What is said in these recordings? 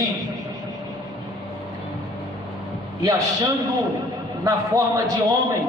assim: e achando na forma de homem,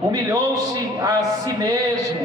humilhou-se a si mesmo,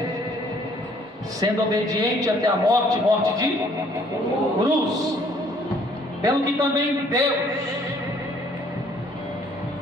sendo obediente até a morte, morte de cruz, pelo que também Deus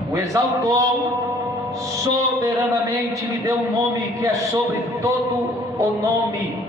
o exaltou soberanamente, lhe deu um nome que é sobre todo o nome,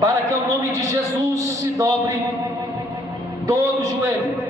para que ao nome de Jesus se dobre todo o joelho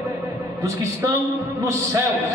dos que estão nos céus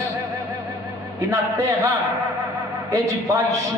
e na terra e debaixo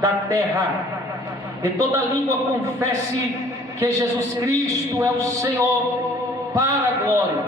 da terra, e toda língua confesse que Jesus Cristo é o Senhor, para a glória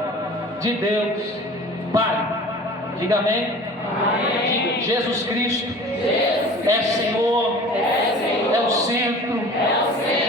de Deus Pai. Diga amém. Amém. Diga: Jesus Cristo é Senhor, é o centro,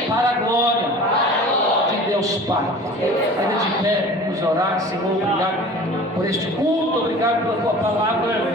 para a glória de Deus Pai. Ainda de pé, vamos orar. Senhor, obrigado por este culto, obrigado pela tua palavra.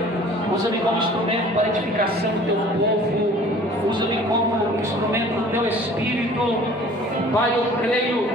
Usa-me como instrumento para a edificação do teu povo, usa-me como instrumento do teu Espírito. Pai, eu creio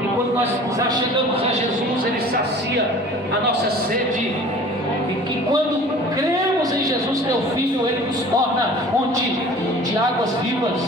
que quando nós nos achegamos a Jesus, Ele sacia a nossa sede, e que quando cremos em Jesus, teu Filho, Ele nos torna fonte de águas vivas.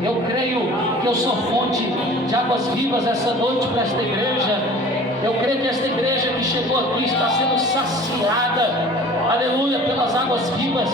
Eu creio que eu sou fonte de águas vivas essa noite para esta igreja. Eu creio que esta igreja que chegou aqui está sendo saciada, aleluia, pelas águas vivas.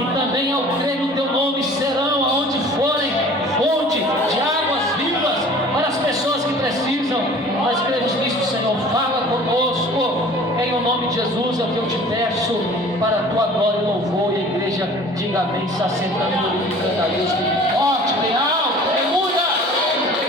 E também eu creio no teu nome serão, aonde forem, fonte de águas vivas para as pessoas que precisam. Nós cremos nisso, Senhor. Fala conosco, em o nome de Jesus é o que eu te peço, para a tua glória e louvor. E a igreja diga amém, se assentando, glorificando a Deus, bem forte, bem alto, aleluia.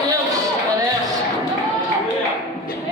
Deus merece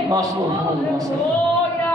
nosso louvor, nossa glória.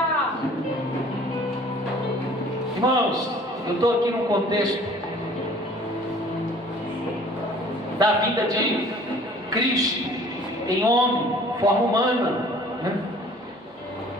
Irmãos, eu estou aqui num contexto da vida de Cristo em homem, forma humana, né?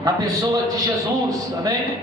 Na pessoa de Jesus, amém?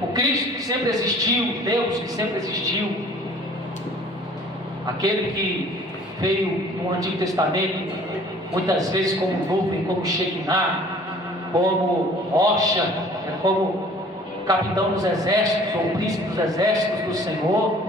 O Cristo que sempre existiu, Deus que sempre existiu, aquele que veio no Antigo Testamento, muitas vezes como nuvem, como Shekinah, como rocha, como capitão dos exércitos, ou príncipe dos exércitos do Senhor.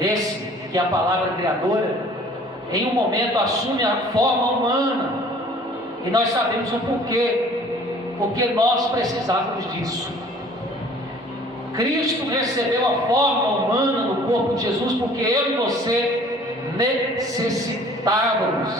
Esse que é a palavra criadora, em um momento assume a forma humana, e nós sabemos o porquê, porque nós precisávamos disso. Cristo recebeu a forma humana no corpo de Jesus, porque eu e você necessitávamos,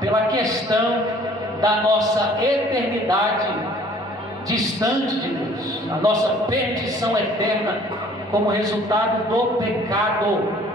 pela questão da nossa eternidade distante de Deus, a nossa perdição eterna como resultado do pecado.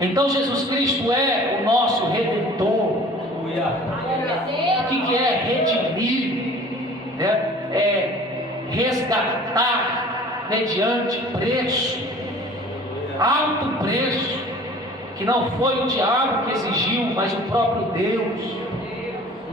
Então Jesus Cristo é o nosso Redentor. O que é redimir? É resgatar mediante preço, alto preço, que não foi o diabo que exigiu, mas o próprio Deus.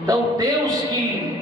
Então Deus que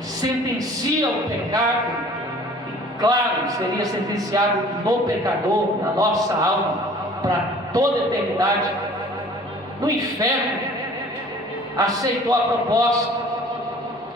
sentencia o pecado, e claro, seria sentenciado no pecador, na nossa alma, para toda a eternidade, no inferno, aceitou a proposta,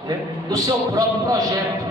né, do seu próprio projeto.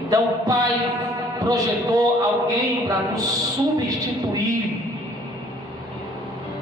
Então o Pai projetou alguém para nos substituir,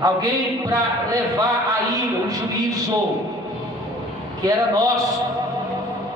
alguém para levar a ira, o juízo que era nosso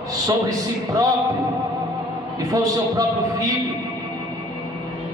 sobre si próprio, e foi o seu próprio Filho.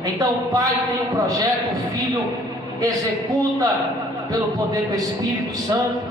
Então o Pai tem um projeto, o Filho executa pelo poder do Espírito Santo,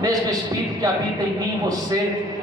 mesmo Espírito que habita em mim e você.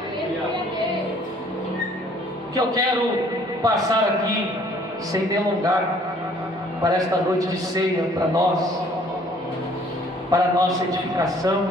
O que eu quero passar aqui, sem delongar, para esta noite de ceia, para nós, para a nossa edificação,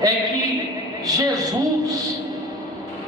é que Jesus,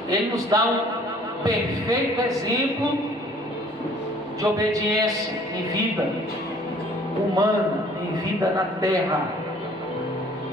Ele nos dá um perfeito exemplo de obediência em vida humana, em vida na terra.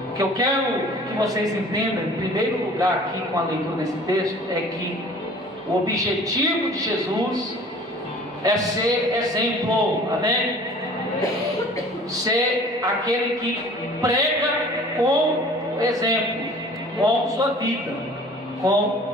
O que eu quero que vocês entendam, em primeiro lugar aqui com a leitura desse texto, é que o objetivo de Jesus é ser exemplo, amém? Ser aquele que prega com exemplo com sua vida, com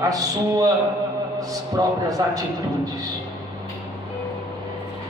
as suas próprias atitudes.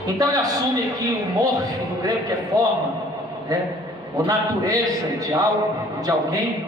Então ele assume aqui o morfo, no grego, que é forma, né, ou natureza de algo, de alguém,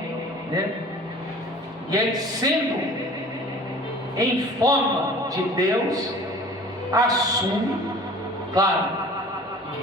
né? E ele, sendo em forma de Deus, assume, claro,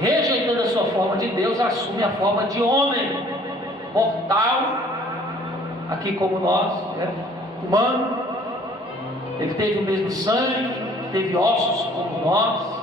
rejeitando a sua forma de Deus, assume a forma de homem, mortal, aqui como nós, né? Humano. Ele teve o mesmo sangue, teve ossos como nós,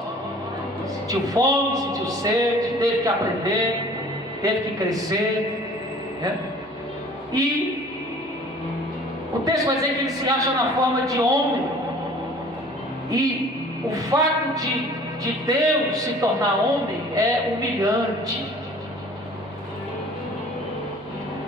sentiu fome, sentiu sede, teve que aprender, teve que crescer, né? E o texto vai dizer que ele se acha na forma de homem, e o fato de Deus se tornar homem é humilhante.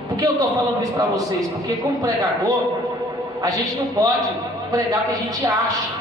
Por que eu estou falando isso para vocês? Porque como pregador, a gente não pode pregar o que a gente acha,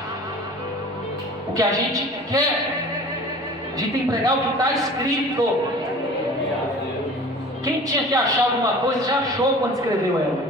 o que a gente quer. A gente tem que pregar o que está escrito. Quem tinha que achar alguma coisa já achou quando escreveu ela.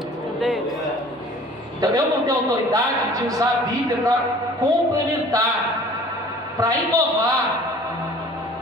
Então eu não tenho autoridade de usar a Bíblia para complementar, para inovar.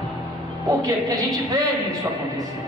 Por quê? Porque a gente vê isso acontecer.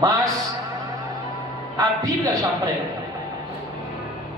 Mas a Bíblia já prega.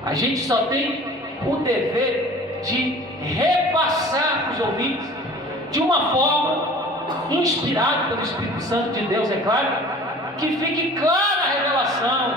A gente só tem o dever de repassar para os ouvintes de uma forma inspirada pelo Espírito Santo de Deus, é claro, que fique clara a revelação.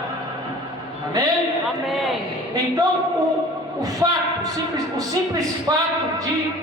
Amém? Amém. Então o simples fato de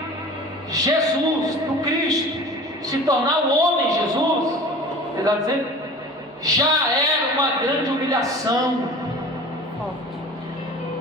Jesus, do Cristo, se tornar o homem Jesus, ele está dizendo, já era uma grande humilhação.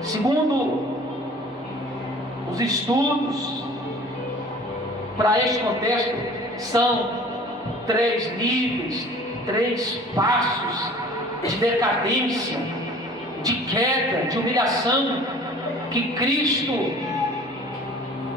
Segundo os estudos, para este contexto, são 3 níveis, 3 passos de decadência, de queda, de humilhação, que Cristo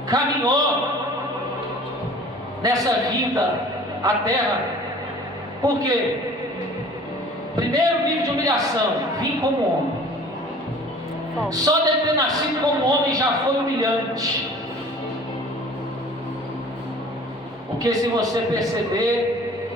caminhou nessa vinda à terra. Por quê? Primeiro nível de humilhação, vim como homem. Só de ter nascido como homem já foi humilhante. Porque se você perceber,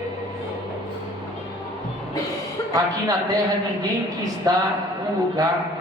aqui na terra ninguém quis dar um lugar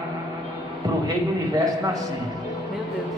para o Rei do Universo nascer. Meu Deus.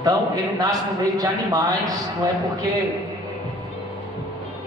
Então ele nasce no meio de animais, não é porque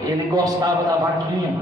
ele gostava da vaquinha,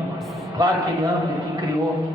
claro que ele ama, ele que criou,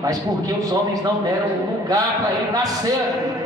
mas porque os homens não deram um lugar para ele nascer,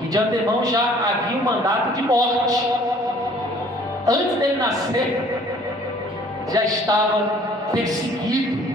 que de antemão já havia um mandato de morte. Antes dele nascer, já estava perseguido.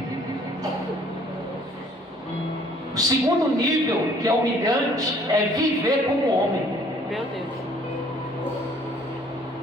O segundo nível, que é humilhante, é viver como homem. Meu Deus.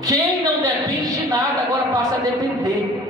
Quem não depende de nada agora passa a depender.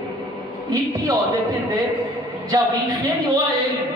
E pior, depender de alguém inferior a ele.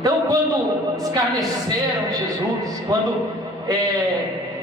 Então, quando escarneceram Jesus, quando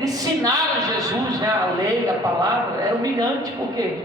ensinaram Jesus, né, a lei, a palavra, era humilhante. Por quê?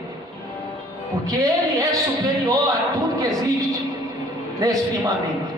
Porque ele é superior a tudo que existe nesse firmamento.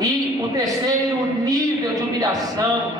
E o terceiro nível de humilhação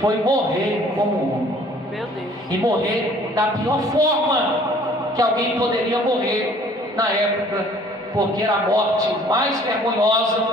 foi morrer como homem. Meu Deus. E morrer da pior forma que alguém poderia morrer na época, porque era a morte mais vergonhosa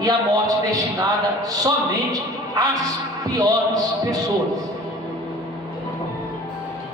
e a morte destinada somente às piores pessoas.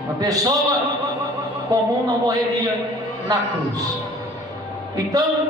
Uma pessoa comum não morreria na cruz. Então,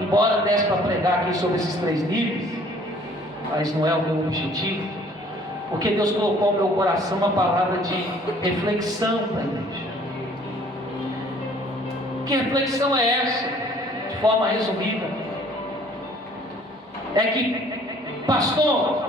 embora desse para pregar aqui sobre esses 3 níveis, mas não é o meu objetivo, porque Deus colocou no meu coração uma palavra de reflexão para a igreja. Que reflexão é essa? De forma resumida, é que, pastor,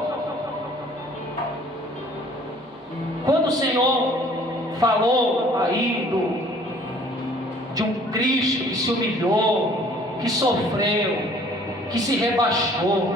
quando o Senhor falou aí de um Cristo que se humilhou, que sofreu, que se rebaixou,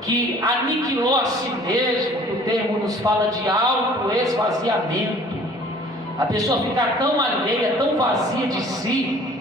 que aniquilou a si mesmo, que o termo nos fala de autoesvaziamento, A pessoa ficar tão alheia, tão vazia de si,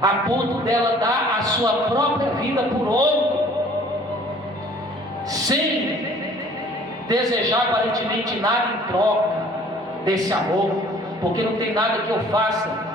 a ponto dela dar a sua própria vida por outro, sem desejar aparentemente nada em troca desse amor, porque não tem nada que eu faça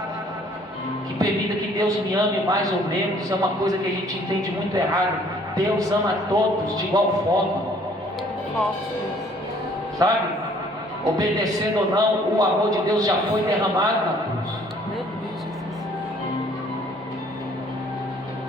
que permita que Deus me ame mais ou menos. É uma coisa que a gente entende muito errado. Deus ama a todos de igual forma, sabe? Obedecendo ou não, o amor de Deus já foi derramado na cruz.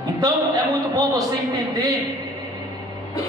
Então é muito bom você entender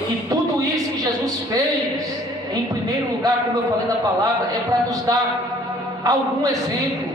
que tudo isso que Jesus fez, em primeiro lugar, como eu falei da palavra, é para nos dar algum exemplo,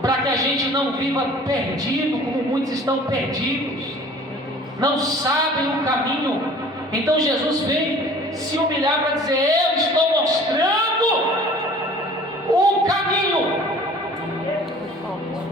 para que a gente não viva perdido, como muitos estão perdidos, não sabem o caminho. Então Jesus vem se humilhar para dizer: eu estou mostrando o caminho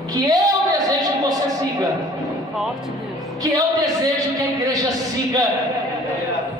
que eu desejo que você siga, que eu desejo que a igreja siga,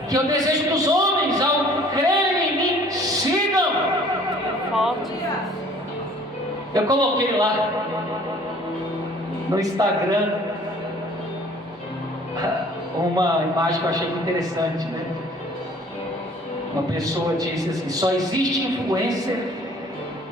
que eu desejo que os homens, ao crerem em mim, sigam. Eu coloquei lá no Instagram uma imagem que eu achei interessante, né? Uma pessoa disse assim: só existe influencer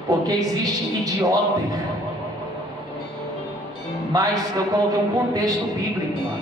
porque existe idiota. Mas eu coloquei um contexto bíblico lá.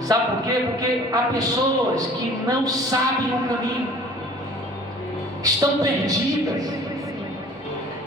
Sabe por quê? Porque há pessoas que não sabem o caminho, estão perdidas,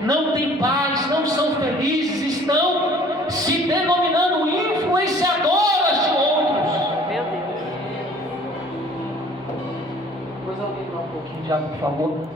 não têm paz, não são felizes, estão se denominando influenciadoras de outros. Meu Deus. Depois alguém dá um pouquinho de água, por favor.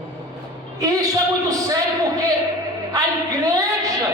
Isso é muito sério, porque a igreja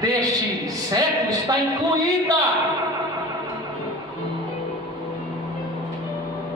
deste século está incluída,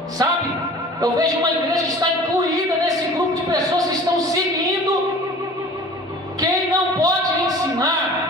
sabe? Eu vejo uma igreja que está incluída nesse grupo de pessoas que estão seguindo quem não pode ensinar.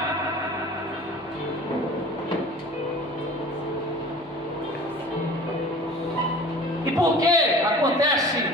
E por que acontece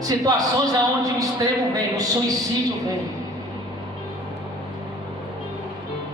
situações onde o extremo vem, o suicídio vem?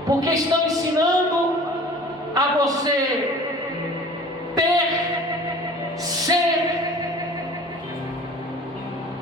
Porque estão ensinando a você ter, ser,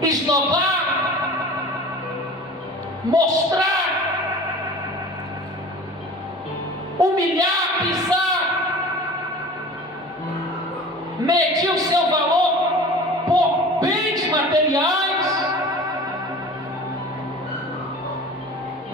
esnobar, mostrar, humilhar, pisar, medir o seu valor por bens materiais.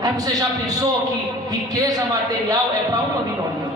Aí você já pensou que riqueza material é para uma minoria?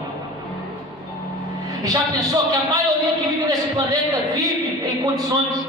E já pensou que a maioria que vive nesse planeta vive em condições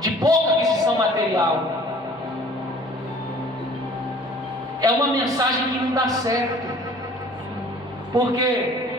de pouca aquisição material? É uma mensagem que não dá certo. Por quê?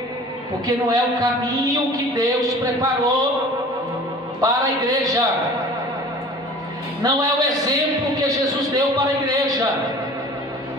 Porque não é o caminho que Deus preparou para a igreja. Não é o exemplo que Jesus deu para a igreja.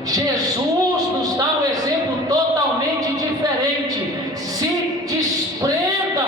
Jesus nos dá um exemplo totalmente diferente. Se desprenda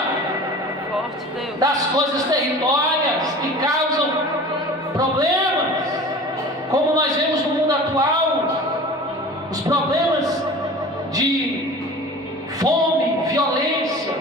das coisas territórias que causam problemas, como nós vemos no mundo atual, os problemas de fome, violência,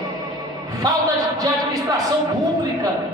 falta de administração pública.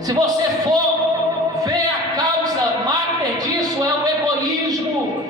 Se você for ver a causa máter disso, é o egoísmo,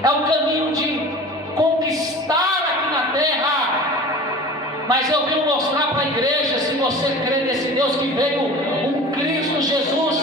é o caminho de conquistar aqui na terra. Mas eu vim mostrar para a igreja, se você crê nesse Deus que veio, um Cristo Jesus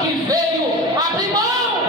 que veio abrir mão,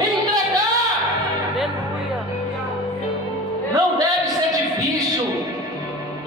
entregar. Aleluia. Não deve ser difícil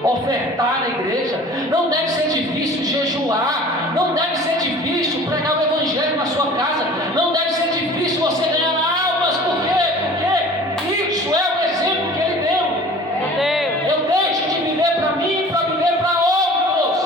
ofertar na igreja, não deve ser difícil jejuar, não deve ser difícil pregar o evangelho na sua casa, não deve ser difícil você ganhar almas. Por quê? Porque isso é o exemplo que ele deu. Eu deixo de viver para mim para viver para outros.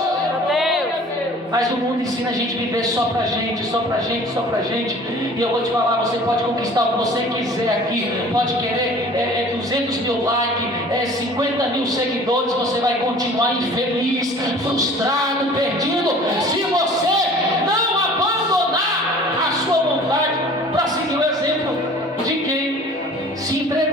Mas o mundo ensina a gente a viver só pra gente, só pra gente, só pra gente. E eu vou te falar, você pode conquistar o que você quiser aqui, pode querer 200 mil likes, 50 mil seguidores, você vai continuar infeliz, frustrado, perdido.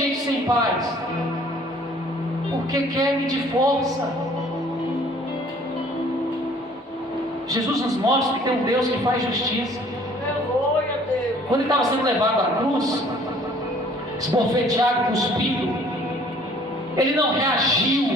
gente sem paz? Porque quer medir força. Jesus nos mostra que tem um Deus que faz justiça. Quando ele estava sendo levado à cruz, esbofeteado, cuspido, ele não reagiu,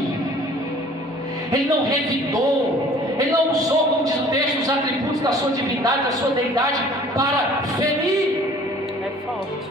ele não revidou, ele não usou, como diz o texto, os atributos da sua divindade, da sua deidade para ferir. É forte.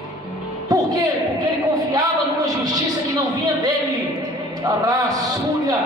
Por quê? Porque ele confiava numa justiça que não vinha dele. Raçulha.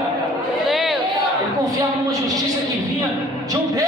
Ele confiava numa justiça que vinha de um Deus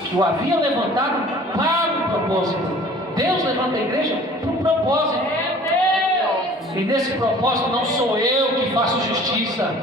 que o havia levantado para um propósito. Deus levanta a igreja para um propósito. E nesse propósito não sou eu que faço justiça,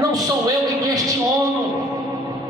não sou eu que questiono,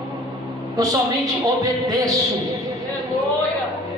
eu somente obedeço,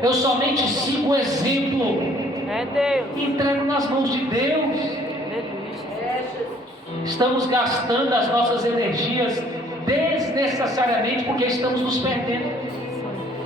eu somente sigo o exemplo e entrego nas mãos de Deus. Estamos gastando as nossas energias desnecessariamente porque estamos nos perdendo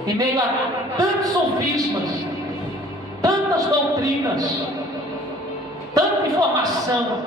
em meio a tantos sofismas, tantas doutrinas, tanta informação,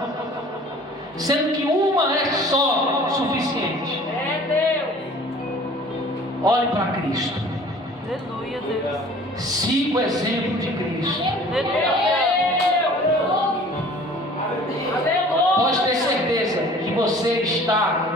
sendo que uma é só suficiente. Olhe para Cristo. Aleluia, Deus. Siga o exemplo de Cristo. Pode ter certeza que você está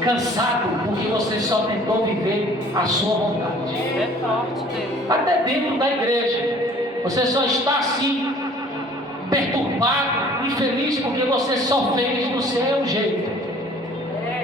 cansado porque você só tentou viver a sua vontade. É forte, Deus. Até dentro da igreja, você só está assim, perturbado, infeliz, porque você só fez do seu jeito.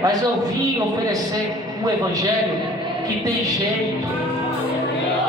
Mas eu vim oferecer um evangelho que tem jeito,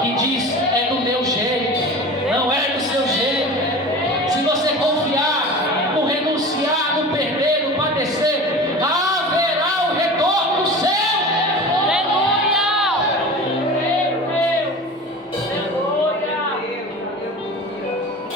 que diz: é do meu jeito, não é do seu jeito. Se você confiar, no renunciar, no perder, no padecer, haverá o retorno do céu.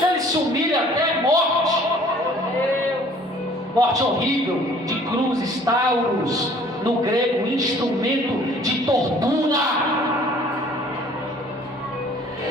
Ele se humilha até a morte. Morte horrível, de cruzes, tauros, no grego, instrumento de tortura.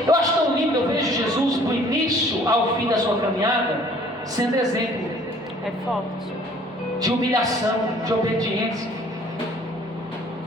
Eu acho tão lindo, eu vejo Jesus do início ao fim da sua caminhada sendo exemplo. É forte. De humilhação, de obediência.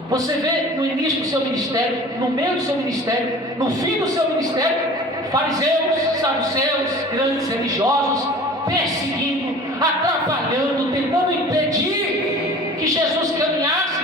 Você vê no início do seu ministério, no meio do seu ministério, no fim do seu ministério, fariseus, saduceus, grandes religiosos, perseguindo, atrapalhando, tentando impedir que Jesus caminhasse.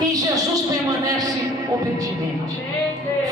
E Jesus permanece obediente,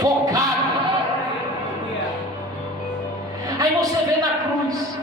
focado. Aí você vê na cruz.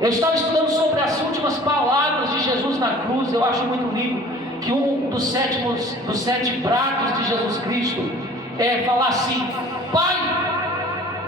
Eu estava estudando sobre as últimas palavras de Jesus na cruz. Eu acho muito lindo que um dos sete brados de Jesus Cristo é falar assim: Pai.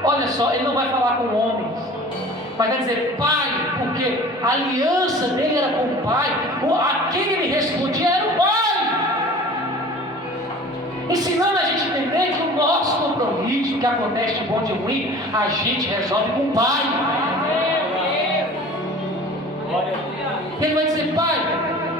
Olha só, ele não vai falar com homens, mas vai dizer Pai, porque a aliança dele era com o Pai. A quem ele respondia era o Pai, ensinando a gente a entender que o nosso compromisso, o que acontece de bom e de ruim, a gente resolve com o Pai. Ele vai dizer: Pai,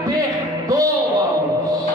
perdoa-os,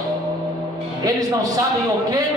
eles não sabem o que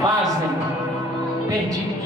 fazem. Perdidos.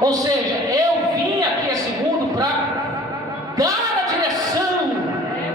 Ou seja, eu vim aqui esse mundo para dar a direção,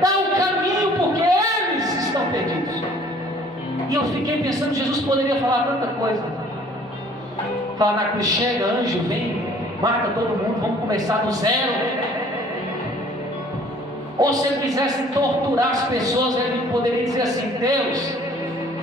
dar o caminho, porque eles estão perdidos. E eu fiquei pensando, Jesus poderia falar tanta coisa. Falar na cruz: chega, anjo, vem, mata todo mundo, vamos começar do zero. Ou se ele quisesse torturar as pessoas, ele poderia dizer assim: Deus,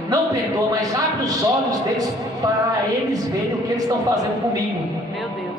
não perdoa, mas abre os olhos deles para eles verem o que eles estão fazendo comigo. Meu Deus.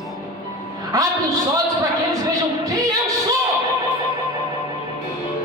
Abre os olhos para que eles vejam quem eu sou.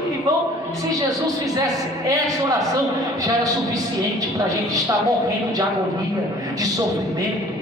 Irmão, se Jesus fizesse essa oração, já era suficiente para a gente estar morrendo de agonia, de sofrimento,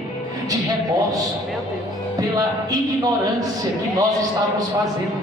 de remorso, Meu Deus. pela ignorância que nós estávamos fazendo.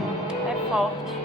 É forte.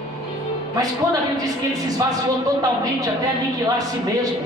Mas quando a Bíblia diz que ele se esvaziou totalmente até aniquilar a si mesmo,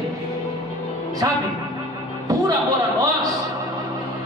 sabe, por amor a nós,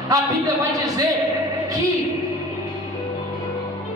a Bíblia vai dizer que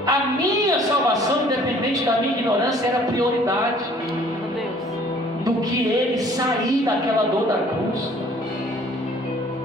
a minha salvação, independente da minha ignorância, era prioridade Meu Deus. do que ele sair daquela dor da cruz.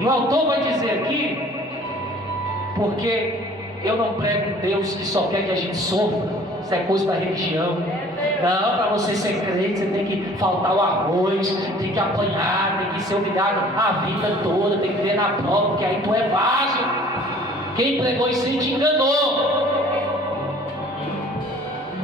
E o autor vai dizer aqui, porque eu não prego um Deus que só quer que a gente sofra, isso é coisa da religião. Não, para você ser crente, você tem que faltar o arroz, tem que apanhar, tem que ser humilhado a vida toda, tem que ver na prova, porque aí tu é vaso. Quem pregou isso aí te enganou.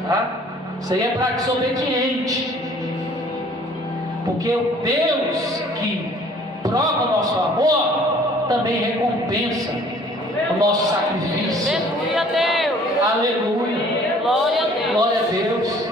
Tá? Isso aí é para desobediente. Porque o Deus que prova o nosso amor também recompensa o nosso sacrifício. Aleluia a Deus. Aleluia. Glória a Deus. Glória a Deus.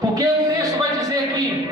Porque o texto vai dizer aqui,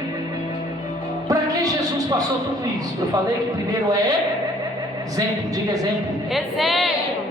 para que Jesus passou tudo isso? Eu falei que primeiro é exemplo, diga exemplo. Exemplo.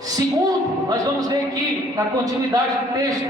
Segundo, nós vamos ver aqui na continuidade do texto,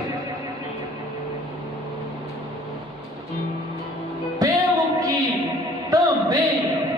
pelo que também,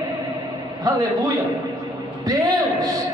aleluia, Deus,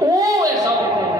o exaltou.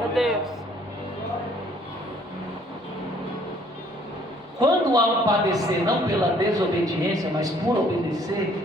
Meu Deus. Quando há um padecer, não pela desobediência, mas por obedecer,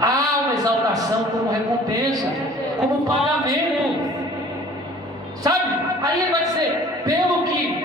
há uma exaltação como recompensa, como pagamento. Sabe? Aí ele vai dizer, pelo que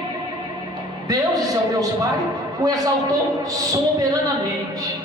Deus, esse é o Deus Pai, o exaltou soberanamente,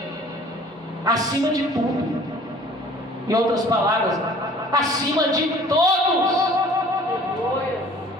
acima de tudo. Em outras palavras, acima de todos.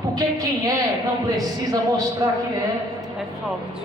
Porque quem é não precisa mostrar que é. É forte.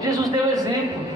Jesus deu exemplo.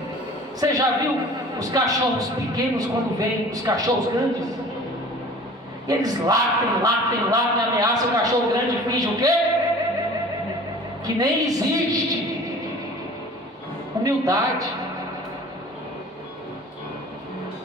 Você já viu os cachorros pequenos quando vêm os cachorros grandes? Eles latem, ameaçam o cachorro grande e finge o quê? Que nem existe. Humildade.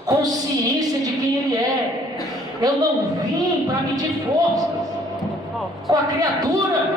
Consciência de quem ele é. Eu não vim para medir forças com a criatura,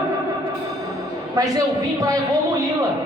mas eu vim para evoluí-la,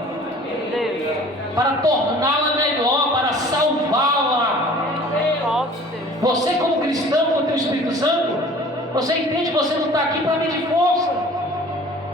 para torná-la melhor, para salvá-la. Você como cristão, com o teu Espírito Santo, você entende que você não está aqui para medir força,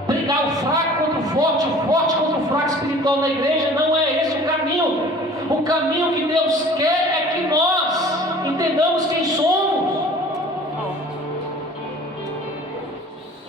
brigar o fraco contra o forte contra o fraco espiritual na igreja. Não é esse o caminho. O caminho que Deus quer é que nós entendamos quem somos,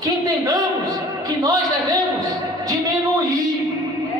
que entendamos que nós devemos diminuir,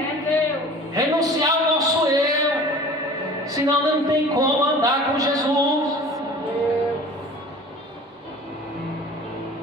renunciar ao nosso eu, senão não tem como andar com Jesus.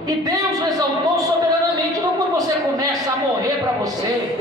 E Deus o exaltou soberanamente. Então quando você começa a morrer para você,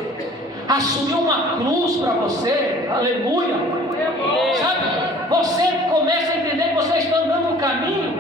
assumir uma cruz para você, aleluia, sabe, você começa a entender que você está andando no caminho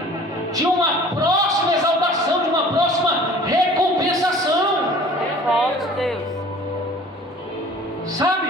de uma próxima exaltação, de uma próxima recompensação. Forte Deus. Sabe?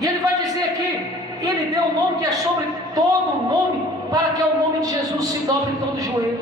E ele vai dizer aqui, ele deu um nome que é sobre todo nome, para que ao nome de Jesus se dobre todo joelho.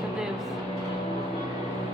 Meu Deus.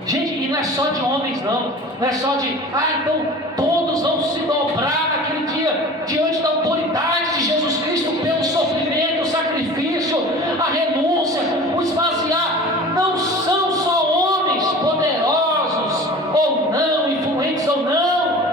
Gente, e não é só de homens não é só de, então todos vão se dobrar naquele dia, diante da autoridade de Jesus Cristo, pelo sofrimento, o sacrifício, a renúncia, o esvaziar. Não são só homens poderosos, ou não, influentes ou não,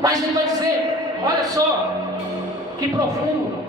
mas ele vai dizer, olha só, que profundo,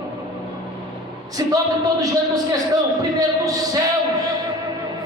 se dobra todos os joelhos que estão, primeiro nos céus,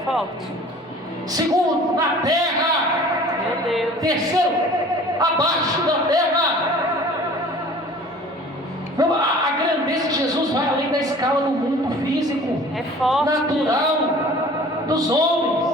Forte. segundo, na terra, Meu Deus. terceiro, abaixo da terra. A grandeza de Jesus vai além da escala do mundo físico, É forte. natural dos homens.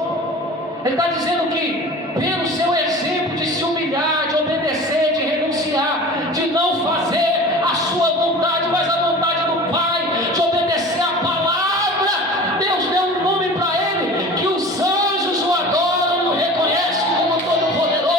Ele está dizendo que pelo seu exemplo de se humilhar, de obedecer, de renunciar, de não fazer a sua vontade, mas a vontade do Pai, de obedecer a palavra, Deus deu um nome para ele, que os anjos o adoram e o reconhecem como todo-poderoso.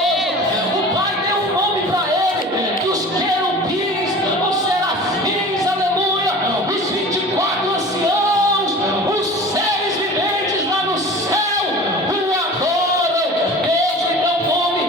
O Pai deu um nome para ele, que os querubins, os serafins, aleluia, os 24 anciãos, os seres viventes lá no céu o adoram. Deus lhe deu um nome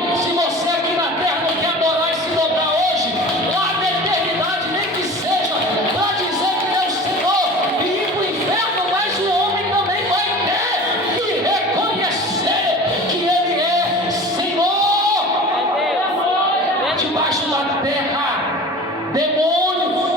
demônios,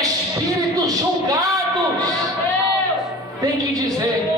espíritos julgados, tem que dizer: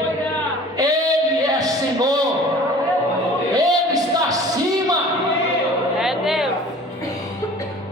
Ele é Senhor, Ele está acima. É Deus.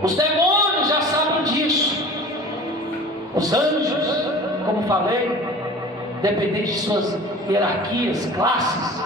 Os demônios já sabem disso. Os anjos, como falei, dependente de suas hierarquias, classes,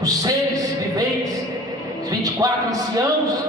os seres viventes, os 24 anciãos,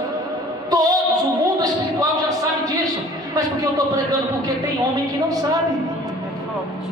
todos, o mundo espiritual já sabe disso. Mas por que eu estou pregando? Porque tem homem que não sabe. É forte.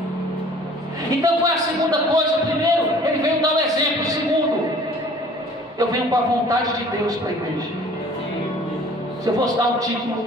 Então qual é a segunda coisa? Primeiro, ele veio dar o exemplo. Segundo, eu venho com a vontade de Deus para a igreja. Se eu fosse dar um título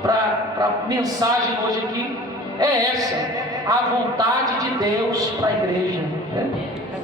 para a mensagem hoje aqui, é essa: a vontade de Deus para a igreja.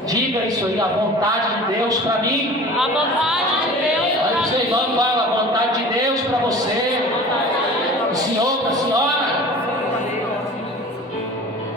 Diga isso aí: a vontade de Deus para mim. A vontade de Deus. Olha o seu irmão, fala: a vontade de Deus para você, o senhor para a senhora.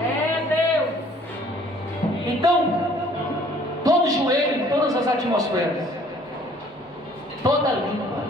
É Deus. Então, todo joelho em todas as atmosferas, toda língua,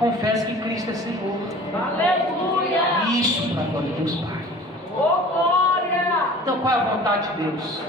confessa que Cristo é Senhor. Aleluia. Isso para a glória de Deus Pai. Oh, glória. Então qual é a vontade de Deus?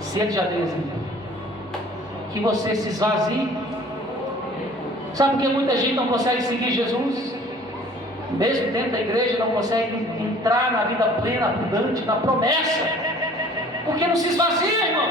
Se Ele já deu exemplo, que você se esvazie. Sabe por que muita gente não consegue seguir Jesus? Mesmo dentro da igreja não consegue entrar na vida plena, abundante, na promessa, porque não se esvazia, irmão.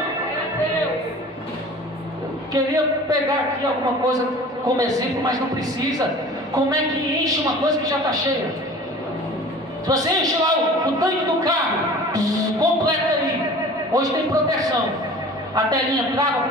Queria pegar aqui alguma coisa como exemplo, mas não precisa. Como é que enche uma coisa que já está cheia? Se você enche lá o tanque do carro, completa ali. Hoje tem proteção. A telinha trava,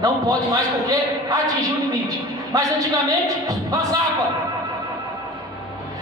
não pode mais porque atingiu o limite. Mas antigamente vazava.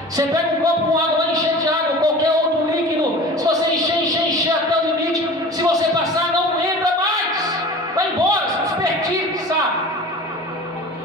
Você pega um copo com água, vai encher de água, qualquer outro líquido. Se você encher até o limite, se você passar, não entra mais. Vai embora, se desperdiça.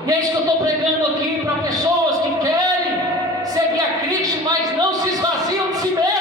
E é isso que eu estou pregando aqui para pessoas que querem seguir a Cristo, mas não se esvaziam de si mesmas.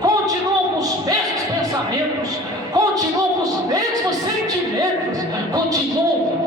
Continuam com os mesmos pensamentos, continuam com os mesmos sentimentos, continuam,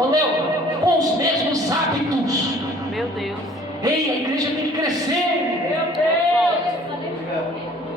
com os mesmos hábitos. Meu Deus. Ei, a igreja tem que crescer. Meu Deus.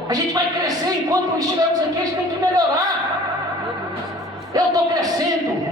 A gente vai crescer enquanto estivermos aqui, a gente tem que melhorar. Eu estou crescendo.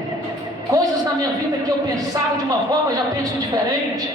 Coisas na minha vida que eu pensava de uma forma, eu já penso diferente.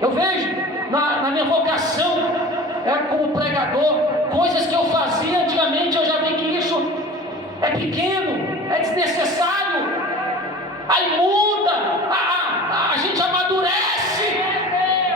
Eu vejo na minha vocação como pregador, coisas que eu fazia antigamente, eu já vi que isso é pequeno, é desnecessário. Aí muda, a gente amadurece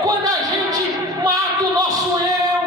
quando a gente mata o nosso eu.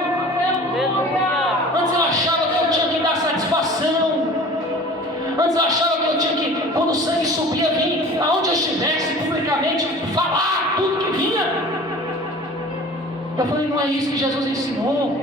Antes eu achava que eu tinha que dar satisfação. Antes eu achava que eu tinha que, quando o sangue subia, vir aonde eu estivesse publicamente, falar tudo que vinha. Eu falei: não é isso que Jesus ensinou.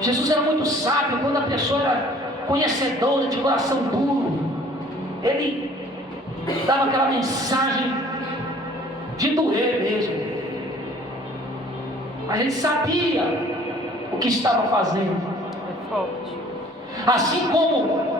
Jesus era muito sábio. Quando a pessoa era conhecedora, de coração duro, ele dava aquela mensagem de doer mesmo. Mas ele sabia o que estava fazendo. É forte. Assim como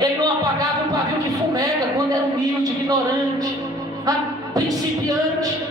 ele não apagava um pavio que fumega quando era humilde, ignorante, principiante,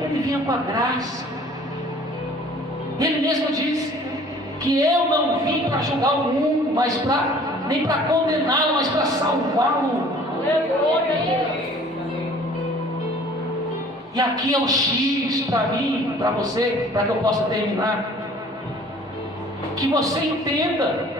ele vinha com a graça. Ele mesmo disse que eu não vim para julgar o mundo, mas nem para condená-lo, mas para salvá-lo. E aqui é o X para mim, para você, para que eu possa terminar. Que você entenda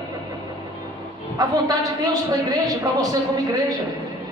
a vontade de Deus para a igreja, para você como igreja.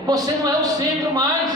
Você não é o centro mais.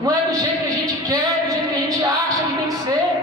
Não é do jeito que a gente quer, do jeito que a gente acha que tem que ser.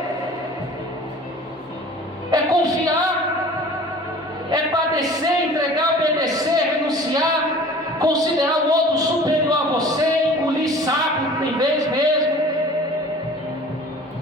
É confiar, é padecer, entregar, obedecer, renunciar, considerar o outro superior a você, engolir sapo, tem vez mesmo.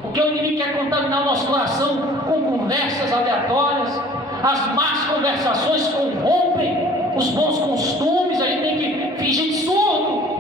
Porque o inimigo quer contaminar o nosso coração com conversas aleatórias. As más conversações corrompem os bons costumes. A gente tem que fingir de surdo.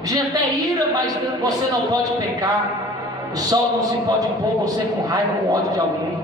A gente até ira, mas você não pode pecar. O sol não se pode impor você com raiva, com ódio de alguém.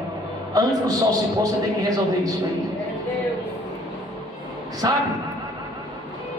Antes do sol se pôr, você tem que resolver isso aí. Sabe?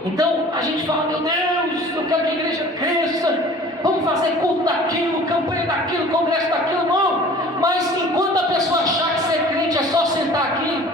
Então a gente fala, meu Deus, eu quero que a igreja cresça, vamos fazer culto daquilo, campanha daquilo, congresso daquilo, não. Mas enquanto a pessoa achar que ser crente é só sentar aqui,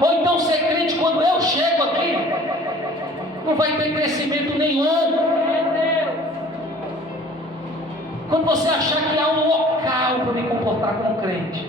ou então ser crente quando eu chego aqui, não vai ter crescimento nenhum. Quando você achar que há um local para me comportar como crente,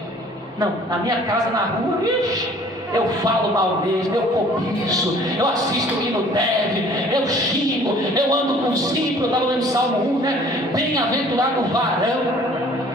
não, na minha casa, na rua, eu falo mal mesmo, eu cobiço, eu assisto o que não deve, eu xingo, eu ando com os ímpios. Eu estava lendo Salmo 1, né? Bem-aventurado o varão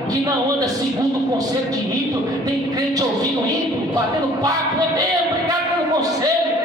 que não anda segundo o conselho de ímpio. Tem crente ouvindo ímpio, batendo papo, é bem, obrigado pelo conselho.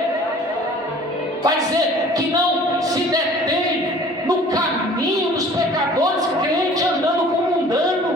Vai dizer que não se detém no caminho dos pecadores, crente andando como mundano,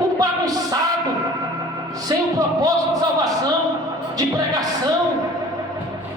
um bagunçado, sem o propósito de salvação, de pregação,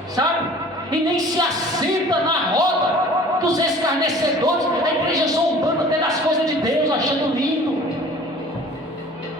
sabe? E nem se assenta na roda dos escarnecedores. A igreja zombando até das coisas de Deus, achando lindo.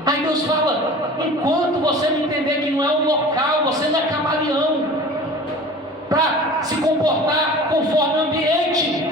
Aí Deus fala, enquanto você não entender que não é um local, você não é camaleão para se comportar conforme o ambiente.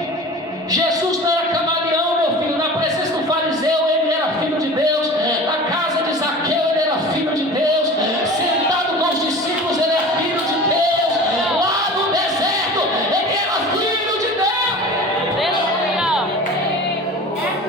Jesus não era camaleão, meu filho. Na presença do fariseu, ele era filho de Deus. Na casa de Zaqueu, ele era filho de Deus. Sentado com os discípulos, ele era filho de Deus. Lá no deserto, ele era filho de Deus.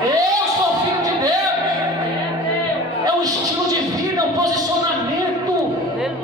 Eu sou filho de Deus. É um estilo de vida, é um posicionamento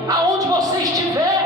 aonde você estiver.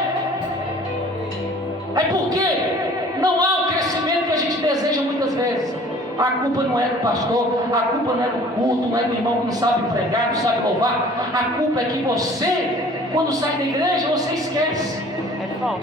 É porque não há o crescimento que a gente deseja muitas vezes. A culpa não é do pastor, a culpa não é do culto, não é do irmão que não sabe pregar, não sabe louvar. A culpa é que você, quando sai da igreja, você esquece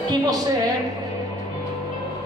quem você é.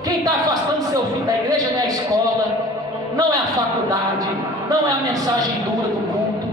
Quem está afastando seu filho da igreja não é a escola, não é a faculdade, não é a mensagem dura do culto,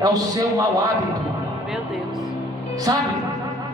é o seu mau hábito. Meu Deus. Sabe?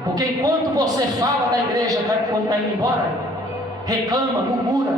Porque enquanto você fala da igreja, quando está indo embora, reclama, murmura,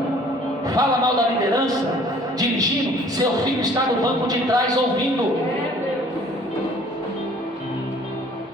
fala mal da liderança, dirigindo, seu filho está no banco de trás ouvindo.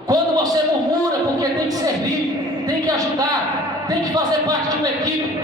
Quando você murmura porque tem que servir, tem que ajudar, tem que fazer parte de uma equipe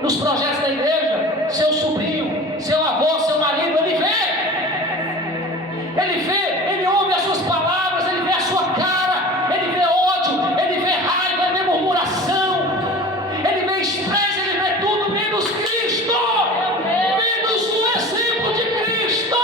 nos projetos da igreja, seu sobrinho, seu avô, seu marido, ele vê, ele ouve as suas palavras, ele vê a sua cara, ele vê ódio, ele vê raiva, ele vê murmuração, ele vê estresse, ele vê tudo menos Cristo, menos o exemplo de Cristo.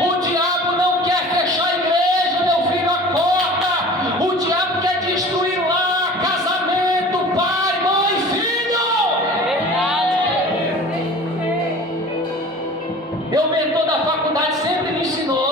O diabo não quer fechar a igreja, meu filho, acorda. O diabo quer destruir lá casamento, pai, mãe, filho. Meu mentor da faculdade sempre me ensinou.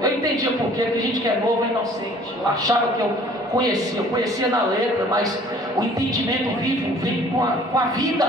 Eu entendia por quê. Tem gente que é novo, é inocente. Eu achava que eu conhecia na letra, mas o entendimento vivo vem com a vida.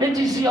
Ele dizia,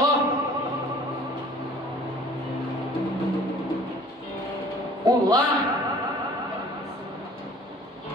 o lar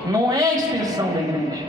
não é a extensão da igreja.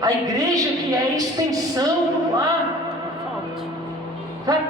A igreja que é a extensão do lar. Sabe?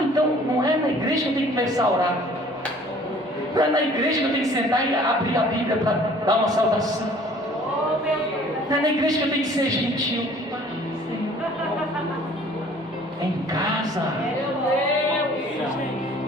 Então não é na igreja que eu tenho que começar a orar. Não é na igreja que eu tenho que sentar e abrir a Bíblia para dar uma saudação. Não é na igreja que eu tenho que ser gentil. É em casa.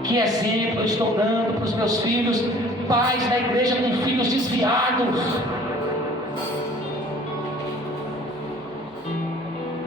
Que exemplo eu estou dando para os meus filhos, pais da igreja com filhos desviados?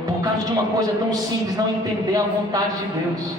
Por causa de uma coisa tão simples, não entender a vontade de Deus.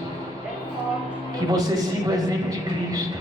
Que você siga o exemplo de Cristo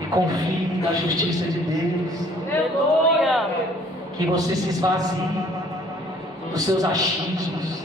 e confie na justiça de Deus. Aleluia. Que você se esvazie dos seus achismos.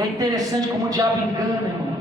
É interessante como o diabo engana, irmão.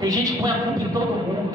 Tem gente que põe a culpa em todo mundo.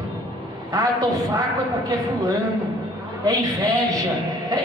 Estou fraco é porque é fulano. É inveja.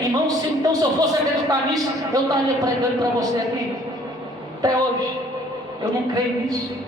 Irmão, então se eu fosse acreditar nisso, eu estaria pregando para você aqui. Até hoje. Eu não creio nisso.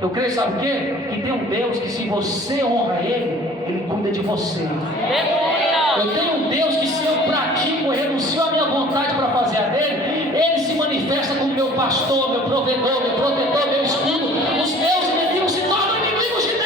Eu creio, sabe o quê? Que tem um Deus que, se você honra Ele, Ele cuida de você. Eu tenho um Deus que, se eu pratico, renuncio a minha vontade para fazer a dele, Ele se manifesta como meu pastor, meu provedor, meu protetor, meu escudo. Os meus inimigos se tornam inimigos de Deus.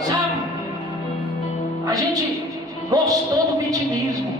Sabe? A gente gostou do vitimismo.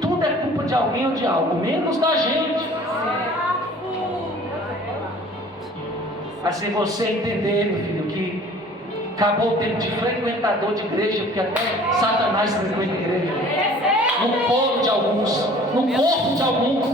Tudo é culpa de alguém ou de algo, menos da gente. Mas se você entender, meu filho, que acabou o tempo de frequentador de igreja, porque até Satanás frequenta igreja, no corpo de alguns, no corpo de alguns.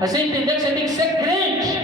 Mas você entender que você tem que ser crente,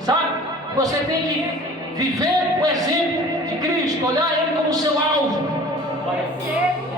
sabe? Você tem que viver o exemplo de Cristo, olhar Ele como seu alvo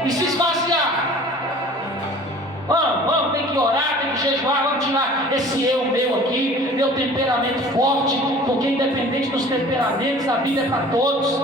e se esvaziar. Vamos, tem que orar, tem que jejuar, vamos tirar esse eu meu aqui, meu temperamento forte, porque independente dos temperamentos, a vida é para todos.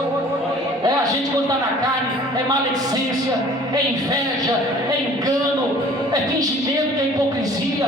A gente quando está na carne, é maledicência, é inveja, é engano, é fingimento, é hipocrisia,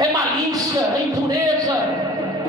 é malícia, é impureza.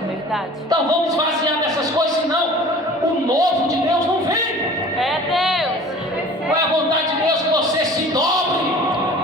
Verdade. Então vamos esvaziar dessas coisas, senão o novo de Deus não vem. É Deus. Qual é a vontade de Deus? Que você se dobre.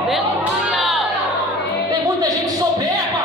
Aleluia. Tem muita gente soberba,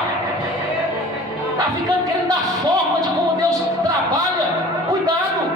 está ficando querendo dar forma de como Deus trabalha. Cuidado,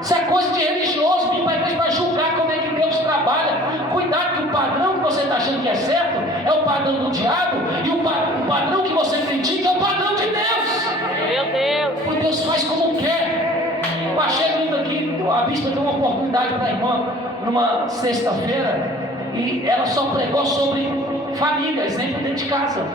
isso é coisa de religioso, vir para a igreja para julgar como é que Deus trabalha. Cuidado, que o padrão que você está achando que é certo é o padrão do diabo, e o padrão que você critica é o padrão de Deus. Meu Deus. Porque Deus faz como quer. Eu achei lindo aqui, a bispa deu uma oportunidade para a irmã numa sexta-feira, e ela só pregou sobre família, exemplo dentro de casa.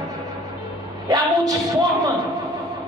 É a multiforma.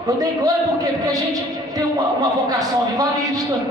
Eu dei glória por quê? Porque a gente tem uma vocação avivalista,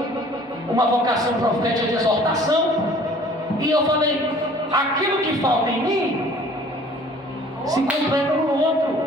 uma vocação profética de exortação, e eu falei, aquilo que falta em mim se completa no outro.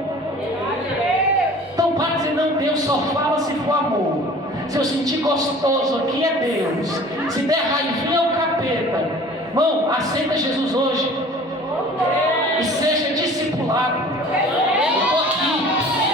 Então para dizer, não, Deus só fala se for amor. Se eu sentir gostoso aqui é Deus, se der raivinha é o capeta. Irmão, aceita Jesus hoje e seja discipulado. Eu estou aqui,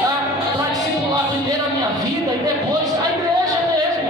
tá? Para discipular primeiro a minha vida e depois a igreja mesmo,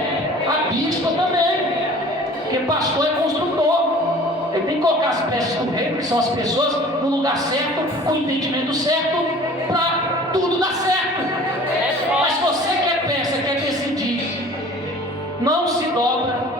a bispa também, porque pastor é construtor. Ele tem que colocar as peças do reino, que são as pessoas, no lugar certo, com o entendimento certo, para tudo dar certo. Mas você que é peça, quer decidir, não se dobra.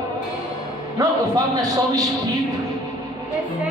Não, eu falo, não é só no espírito,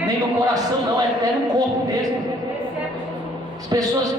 nem no coração, não, é até no corpo mesmo. As pessoas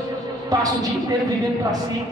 passam o dia inteiro vivendo para si,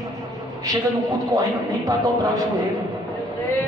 chega no culto correndo nem para dobrar o joelho,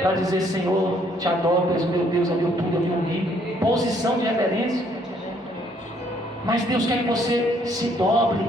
para dizer, Senhor, te adoro, és meu Deus, é meu tudo, é meu rico. Posição de reverência. Mas Deus quer que você se dobre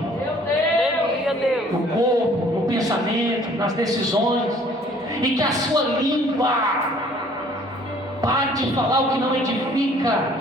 no corpo, no pensamento, nas decisões, e que a sua língua pare de falar o que não edifica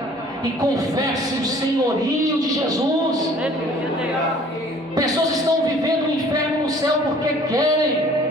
e confesse o senhorio de Jesus. Pessoas estão vivendo o inferno no céu porque querem.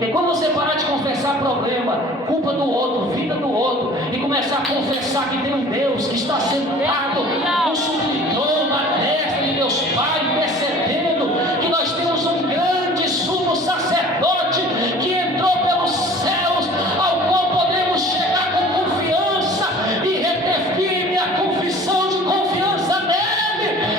E quando você parar de confessar problema, culpa do outro, vida do outro, e começar a confessar que tem um Deus que está sentado no sublime na destra de Deus Pai, intercedendo, que nós temos um grande sumo sacerdote que entrou pelos céus, ao qual podemos chegar com confiança e reter firme a confissão de confiança nele,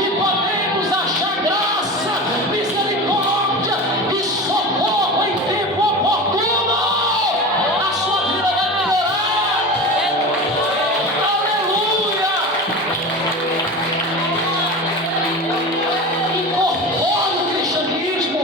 e podemos achar graça, misericórdia e socorro em tempo oportuno. A sua vida vai melhorar. Aleluia. Incorpore o cristianismo,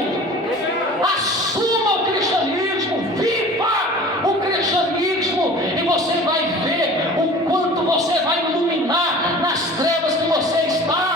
assuma o cristianismo, viva o cristianismo, e você vai ver o quanto você vai iluminar nas trevas que você está.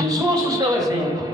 Jesus nos deu exemplo.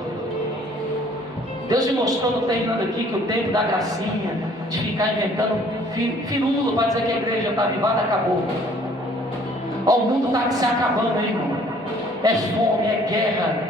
Deus me mostrou, no terminando aqui, que o tempo da gracinha, de ficar inventando firulo para dizer que a igreja está avivada, acabou. Ó, o mundo está se acabando aí, irmão. É fome, é guerra,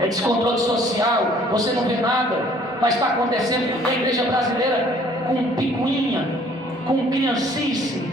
é descontrole social, você não vê nada, mas está acontecendo. A igreja brasileira com picuinha, com criancice.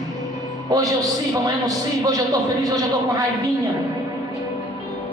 Hoje eu sirvo, amanhã não sirvo, hoje eu estou feliz, hoje eu estou com raivinha.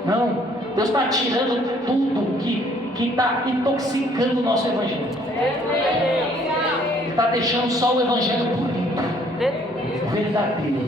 Não, Deus está tirando tudo que está intoxicando o nosso evangelho. Ele está deixando só o evangelho puro, verdadeiro.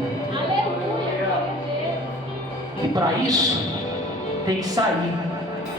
E para isso tem que sair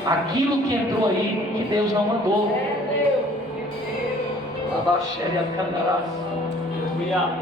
aquilo que entrou aí que Deus não mandou.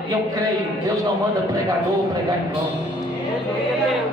E eu creio, Deus não manda pregador pregar em vão.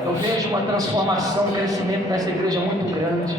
Eu vejo uma transformação, um crescimento nessa igreja muito grande.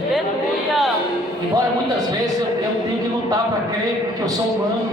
Embora muitas vezes eu tenho que lutar para crer, porque eu sou humano.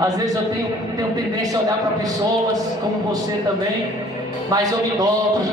Às vezes eu tenho tendência a olhar para pessoas, como você também, mas eu me dobro.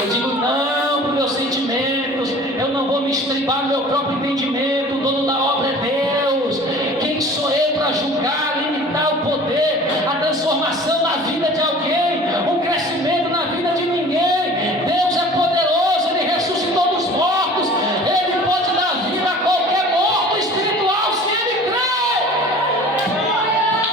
Eu digo não para os meus sentimentos, eu não vou me estribar no meu próprio entendimento. O dono da obra é Deus. Quem sou eu para julgar, limitar o poder, a transformação na vida de alguém, o crescimento na vida de ninguém? Deus é poderoso, Ele ressuscitou dos mortos, Ele pode dar vida a qualquer morto espiritual se Ele crê.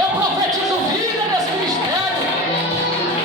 Eu profetizo vida nesse ministério,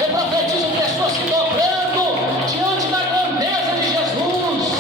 eu profetizo pessoas se dobrando diante da grandeza de Jesus.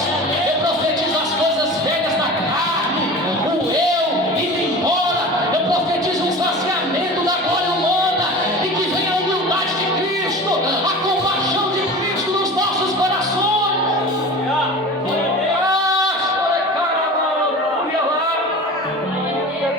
Eu profetizo as coisas velhas da carne, o eu indo embora. Eu profetizo o esvaziamento da glória humana e que venha a humildade de Cristo, a compaixão de Cristo nos nossos corações.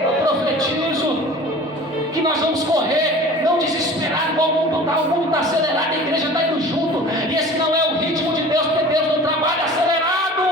Eu profetizo que nós vamos correr, não desesperar igual o mundo está acelerado, a igreja está indo junto, e esse não é o ritmo de Deus, porque Deus não trabalha acelerado.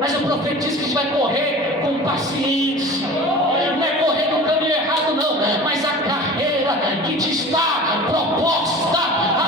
Mas eu profetizo que a gente vai correr com paciência, não é correr no caminho errado não, mas a carreira que te está proposta,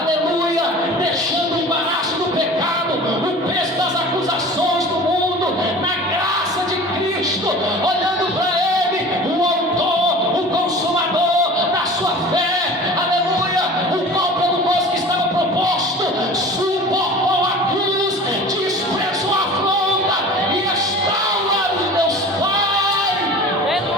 aleluia, deixando o embaraço do pecado, o peso das acusações do mundo, na graça de Cristo, olhando para Ele, o autor, o consumador da sua fé, aleluia, o qual pelo nós que estava proposto, suportou a cruz, desprezou a afronta e está ao lado de Deus Pai.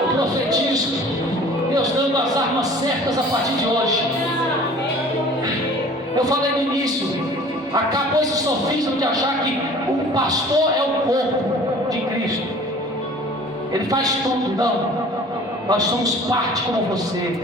Eu profetizo Deus dando as armas certas a partir de hoje. Eu falei no início, acabou esse sofismo de achar que o pastor é o corpo de Cristo, ele faz tudo. Não, nós somos parte como você.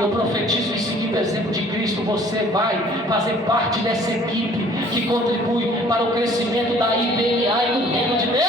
Eu profetizo e seguindo o exemplo de Cristo, você vai fazer parte dessa equipe que contribui para o crescimento da IBA e do reino de Deus.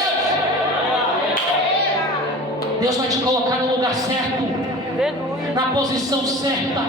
Deus vai te colocar no lugar certo, na posição certa.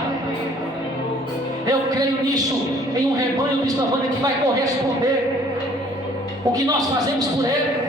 Eu creio nisso, em um rebanho de Eslavânia que vai corresponder o que nós fazemos por Ele.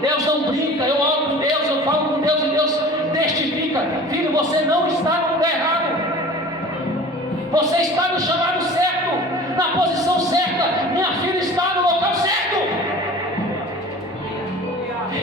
Deus não brinca, eu oro com Deus, eu falo com Deus e Deus testifica: filho, você não está no lugar errado, você está no chamado certo, na posição certa, minha filha está no local certo.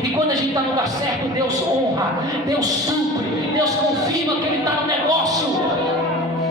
E quando a gente está no lugar certo, Deus honra, Deus supre, Deus confirma que Ele está no negócio.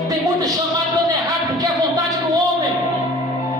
Tem muito chamado dando errado porque é vontade do homem.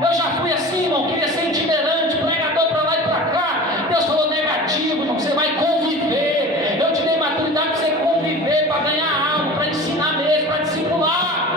Eu já fui assim, irmão, queria ser itinerante, pregador para lá e para cá. Deus falou negativo, irmão, você vai conviver. Eu te dei maturidade para você conviver, para ganhar algo, para ensinar mesmo, para discipular.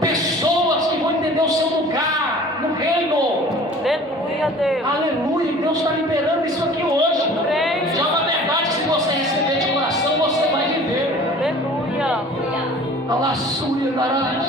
Pessoas que vão entender o seu lugar no reino. Aleluia, Deus. Aleluia, Deus está liberando isso aqui hoje. Já é uma verdade, se você receber de coração, você vai viver. Aleluia. Alaçúria darás.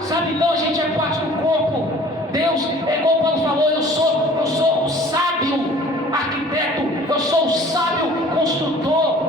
Sabe, então a gente é parte do corpo. Deus, é igual o Paulo falou, eu sou o sábio arquiteto, eu sou o sábio construtor.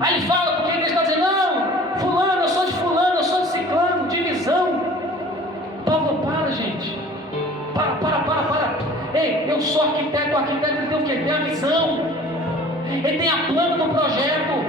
Aí ele fala, porque ele está dizendo, não, fulano, eu sou de fulano, eu sou de ciclano, divisão. Paulo, para, gente. Para. Ei, eu sou arquiteto, o arquiteto ele tem o quê? Ele tem a visão. Ele tem a plano do projeto,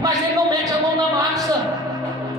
mas ele não mete a mão na massa.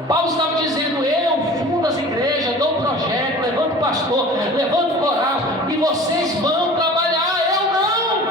Paulo estava dizendo, eu fundo as igrejas, dou um projeto, levanto o pastor, levanto o coral, e vocês vão trabalhar, eu não.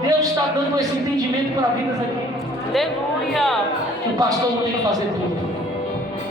Deus está dando esse entendimento para vidas aqui. Aleluia. Que o pastor não tem que fazer tudo.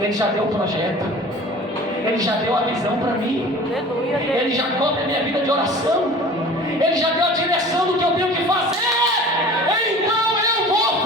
Ele já deu o projeto, Ele já deu a visão para mim. Aleluia, Deus. Ele já conta a minha vida de oração, Ele já deu a direção do que eu tenho que fazer. Então eu vou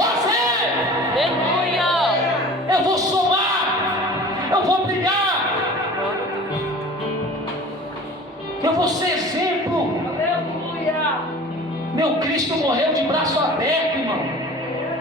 Cristo morreu de braço aberto, irmão.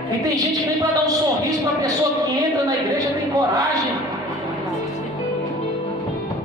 E tem gente que vem para dar um sorriso para a pessoa que entra na igreja, tem coragem.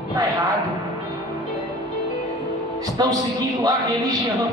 Está errado. Estão seguindo a religião.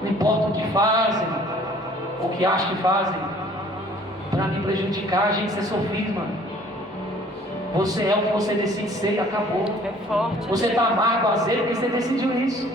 Não importa o que fazem, o que acham que fazem, para me prejudicar, a gente ser sofisma. Você é o que você decide ser e acabou. É forte. Você está amargo, azedo, porque você decidiu isso.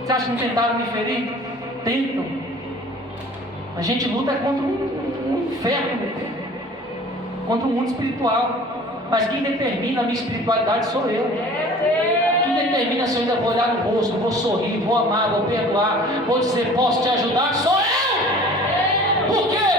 Você acha que não tentaram me ferir? Tentam. A gente luta contra um inferno, contra um mundo espiritual. Mas quem determina a minha espiritualidade sou eu. Quem determina se eu ainda vou olhar no rosto, vou sorrir, vou amar, vou perdoar, vou dizer, posso te ajudar, sou eu. Por quê?